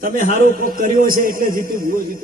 તમે સારું કોક કર્યો છે એટલે જીતું ભૂવો છે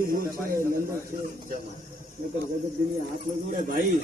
હાથ જોડે ભાઈ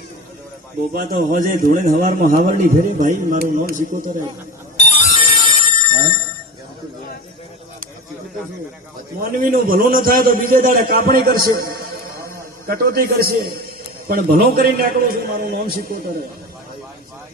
બોપા તો હોજે ધોળે હવારમાં હાવરડી ફેરી ભાઈ મારું નામ શીખોતો રહે માનવી નું ભલું ન થાય તો બીજે દાડે કાપણી કરશે કટોતી કરશે પણ ભલો કરીને આકડું છું મારું નામ શીખોતો રહે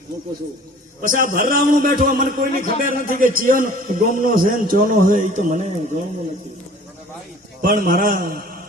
મૂકો છું. પછી આ ભરરાવણું બેઠું મને કોઈની ખબર નથી કે ચિયન ગોમનો છે ને ચોનો છે એ તો મને જાણવું નથી. પણ મારા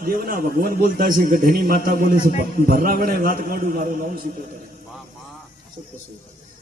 દેવના ભગવાન બોલતા છે ગઢેની માતા બોલે છે ભરરાવણે વાત કાઢું મારું નામ શીખોતો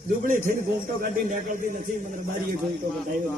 દુબળી થઈને ઘૂમટો કાઢી નીકળતી નથી મને બારીએ ઘૂમટો કઢાવ્યો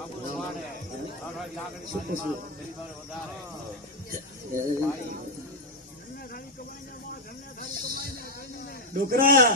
ડોકરા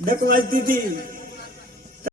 ડક વાજતી હતી